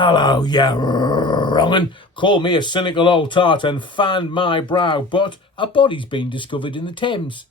Hello, yeah, wrong'un. Call me a cynical old tart and fan my brow, but a body's been discovered in the Thames.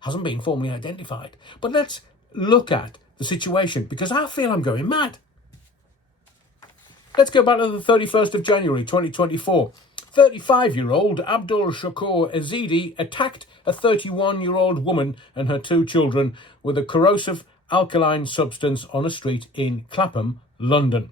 Hasn't been formally identified. But let's look at the situation, because I feel I'm going mad. Let's go back to the 31st of January 2024. 35-year-old Abdul Ezedi attacked a 31-year-old woman and her two children with a corrosive alkaline substance on a street in Clapham, London.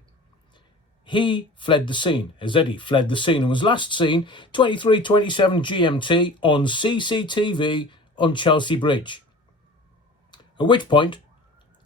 He fled the scene. Ezedi fled the scene and was last seen 23:27 GMT on CCTV on Chelsea Bridge. At which point,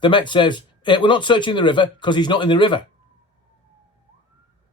the Met says, we're not searching the river because he's not in the river.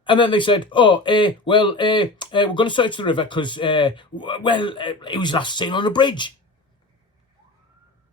And then they said, we're going to search the river because, he was last seen on a bridge.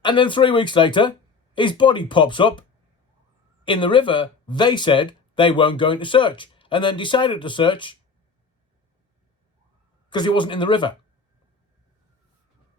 And then 3 weeks later, his body pops up in the river. They said they weren't going to search, and then decided to search because he wasn't in the river.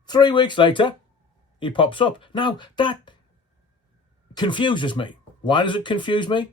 3 weeks later, he pops up. Now, that confuses me. Why does it confuse me?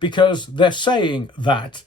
Because they're saying that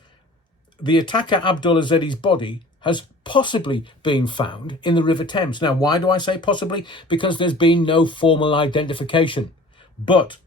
the attacker Abdul Ezedi's body has possibly been found in the River Thames. Now, why do I say possibly? Because there's been no formal identification. But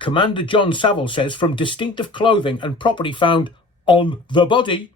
Commander John Saville says from distinctive clothing and property found on the body,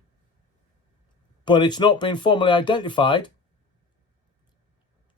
but it's not been formally identified,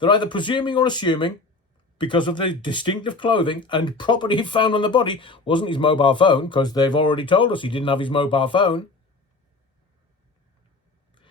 they're either presuming or assuming, because of the distinctive clothing and property found on the body, wasn't his mobile phone, because they've already told us he didn't have his mobile phone.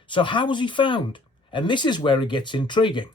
So how was he found? And this is where it gets intriguing.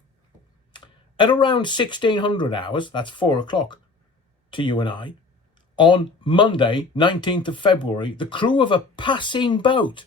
At around 1600 hours, that's 4 o'clock to you and I, on Monday, 19th of February, the crew of a passing boat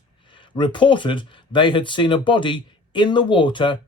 reported they had seen a body in the water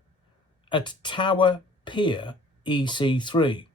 at Tower Pier EC3.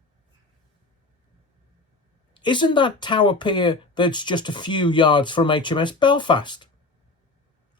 Isn't that Tower Pier that's just a few yards from HMS Belfast?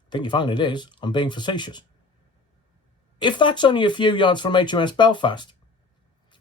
I think you find it is. I'm being facetious. If that's only a few yards from HMS Belfast,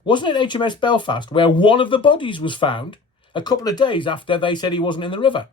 wasn't it HMS Belfast where one of the bodies was found a couple of days after they said he wasn't in the river?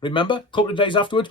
Remember? A couple of days afterwards,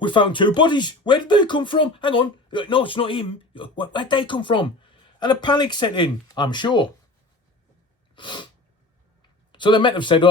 we found two bodies. Where did they come from? Hang on. No, it's not him. Where'd they come from? And a panic set in, I'm sure. So the Met have said,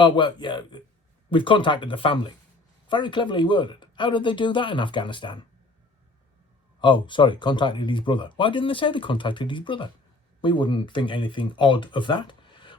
we've contacted the family. Very cleverly worded. How did they do that in Afghanistan? Contacted his brother. Why didn't they say they contacted his brother? We wouldn't think anything odd of that.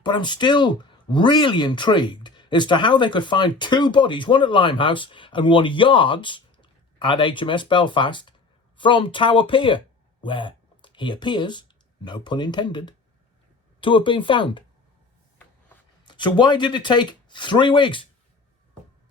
But I'm still really intrigued as to how they could find two bodies, one at Limehouse and one yards at HMS Belfast from Tower Pier, where he appears, no pun intended, to have been found. So why did it take 3 weeks?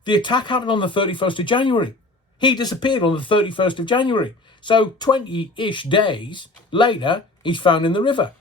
The attack happened on the 31st of January. He disappeared on the 31st of January. So 20-ish days later, he's found in the river,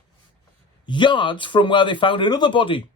yards from where they found another body.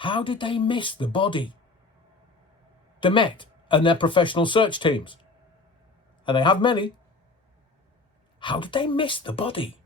How did they miss the body? The Met and their professional search teams, and they have many. How did they miss the body?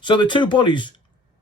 So the two bodies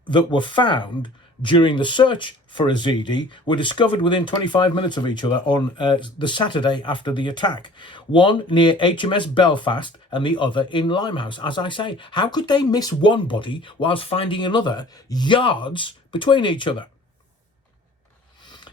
that were found during the search for Ezedi were discovered within 25 minutes of each other on the Saturday after the attack. One near HMS Belfast and the other in Limehouse. As I say, how could they miss one body whilst finding another yards between each other?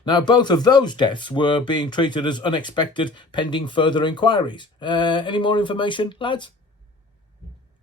Now, both of those deaths were being treated as unexpected pending further inquiries. Any more information, lads?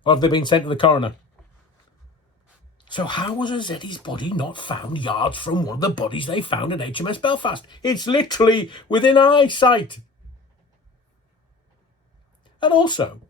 Or have they been sent to the coroner? So how was Ezedi's body not found yards from one of the bodies they found at HMS Belfast? It's literally within eyesight. And also,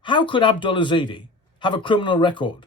how could Abdul Ezedi have a criminal record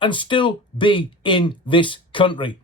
and still be in this country?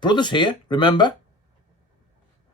Brothers here, remember?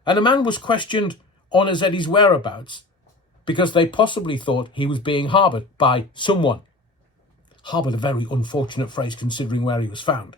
And a man was questioned on Ezedi's whereabouts because they possibly thought he was being harboured by someone. Harboured, a very unfortunate phrase considering where he was found.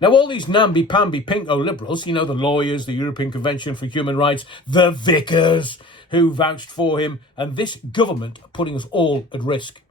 Now, all these namby-pamby pinko liberals, the lawyers, the European Convention for Human Rights, the vicars who vouched for him, and this government putting us all at risk.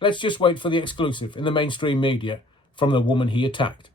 Let's just wait for the exclusive in the mainstream media from the woman he attacked.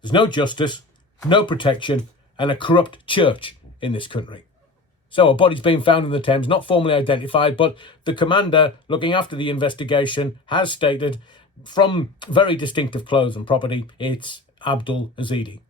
There's no justice, no protection, and a corrupt church in this country. So a body's been found in the Thames, not formally identified, but the commander looking after the investigation has stated, from very distinctive clothes and property, it's Abdul Ezedi.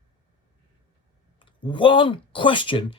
One question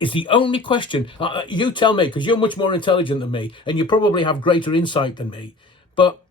is the only question. You tell me, because you're much more intelligent than me, and you probably have greater insight than me, but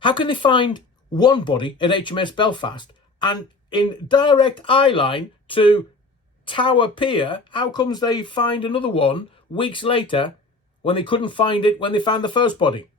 how can they find one body at HMS Belfast and in direct eye line to Tower Pier, how comes they find another one weeks later when they couldn't find it when they found the first body?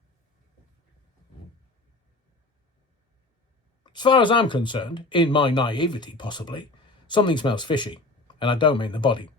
As far as I'm concerned, in my naivety possibly, something smells fishy, and I don't mean the body.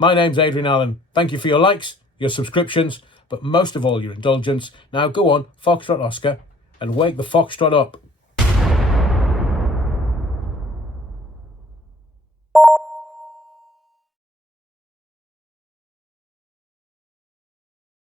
My name's Adrian Allen. Thank you for your likes, your subscriptions, but most of all your indulgence. Now go on, Foxtrot Oscar, and wake the Foxtrot up.